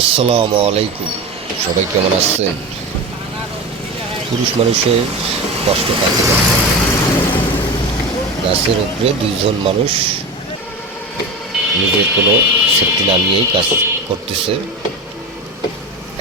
আসসালামু আলাইকুম। সবাই কেমন আছেন? পুরুষ মানুষের কষ্ট কাকে বলে? গাছের উপরে দুইজন মানুষ নিজের কোনো সেফটি না নিয়েই কাজ করতেছে।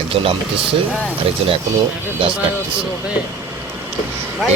একজন নামতেছে, আরেকজন এখনো গাছ কাটতেছে।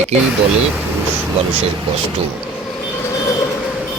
একেই বলে পুরুষ মানুষের কষ্ট।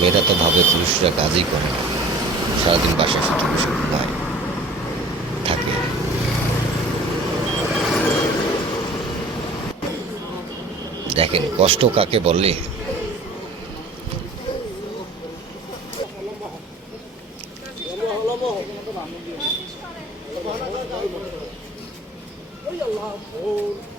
মেয়েরা তো ভাবে পুরুষরা কাজই করে না, সারাদিন বাসায় শুধু বসে ঘুমায় থাকে। দেখেন কষ্ট কাকে বলে।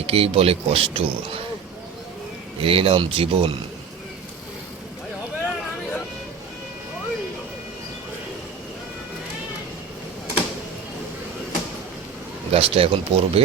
একেই বলে কষ্ট, এর নাম জীবন। গাছটা এখন পড়বে।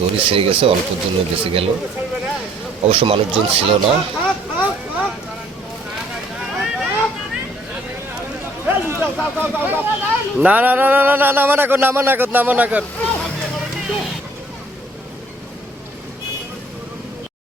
দড়ি ছেড়ে গেছে, অল্পের জন্য বেঁচে গেল। অবশ্য মানুষজন ছিল না। না না না না না নামা না কর, নামা না কর, নামা না কর।